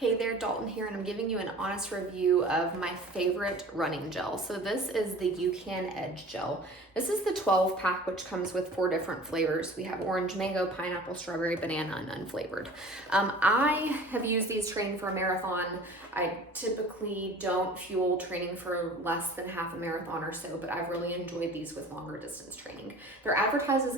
Hey there, Dalton here, and I'm giving you an honest review of my favorite running gel. So this is the UCan Edge Gel. This is the 12 pack, which comes with 4 different flavors. We have orange, mango, pineapple, strawberry, banana, and unflavored. I have used these training for a marathon. I typically don't fuel training for less than half a marathon or so, but I've really enjoyed these with longer distance training. They're advertised as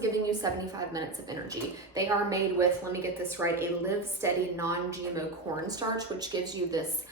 giving you 75 minutes of energy. They are made with, let me get this right, a Live Steady non-GMO cornstarch, which gives you this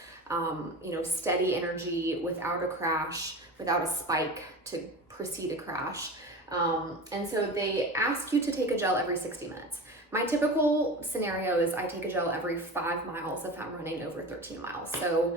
steady energy without a crash, without a spike to precede a crash. And so they ask you to take a gel every 60 minutes. My typical scenario is I take a gel every 5 miles if I'm running over 13 miles. So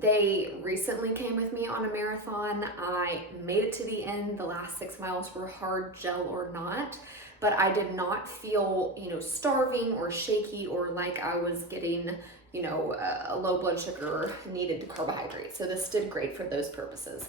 they recently came with me on a marathon. I made it to the end. The last 6 miles were hard, gel or not, but I did not feel, starving or shaky or like I was getting, a low blood sugar needed carbohydrate. So this did great for those purposes.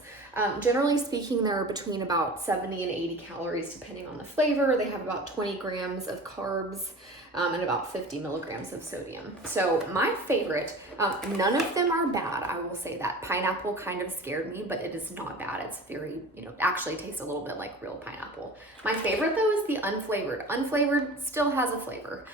Generally speaking, they're between about 70 and 80 calories depending on the flavor. They have about 20 grams of carbs and about 50 milligrams of sodium. So my favorite, none of them are bad. I will say that. Pineapple kind of scared me, but it is not bad. It's very, actually tastes a little bit like real pineapple. My favorite though is the unflavored. Unflavored still has a flavor.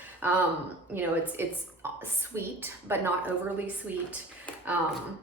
It's sweet, but not overly sweet.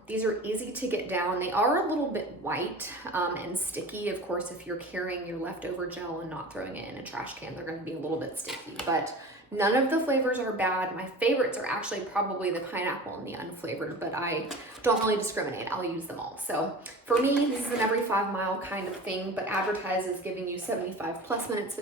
These are easy to get down. They are a little bit white and sticky. Of course, if you're carrying your leftover gel and not throwing it in a trash can, they're going to be a little bit sticky, but none of the flavors are bad. My favorites are actually probably the pineapple and the unflavored, but I don't really discriminate. I'll use them all. So for me, this is an every 5 mile kind of thing, but advertises giving you 75 plus minutes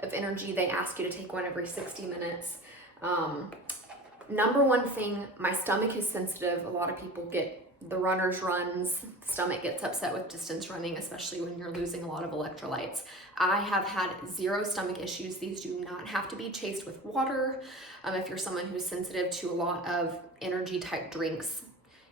of energy. They ask you to take one every 60 minutes. Number one thing, my stomach is sensitive. A lot of people get the runner's runs. The stomach gets upset with distance running, especially when you're losing a lot of electrolytes. I have had 0 stomach issues. These do not have to be chased with water. If you're someone who's sensitive to a lot of energy type drinks,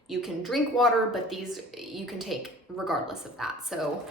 you can drink water, but these you can take regardless of that. So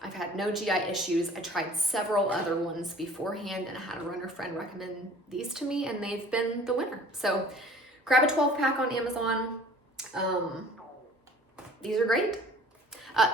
I've had no GI issues. I tried several other ones beforehand and I had a runner friend recommend these to me and they've been the winner. So grab a 12 pack on Amazon. These are great.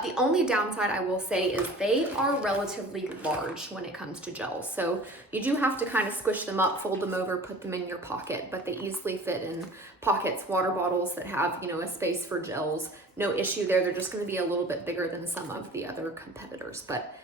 The only downside I will say is they are relatively large when it comes to gels. So you do have to kind of squish them up, fold them over, put them in your pocket, but they easily fit in pockets, water bottles that have, a space for gels. No issue there. They're just going to be a little bit bigger than some of the other competitors, but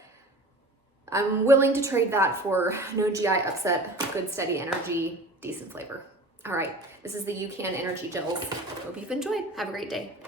I'm willing to trade that for no GI upset, good steady energy, decent flavor. All right, this is the UCan Energy Gels. Hope you've enjoyed. Have a great day.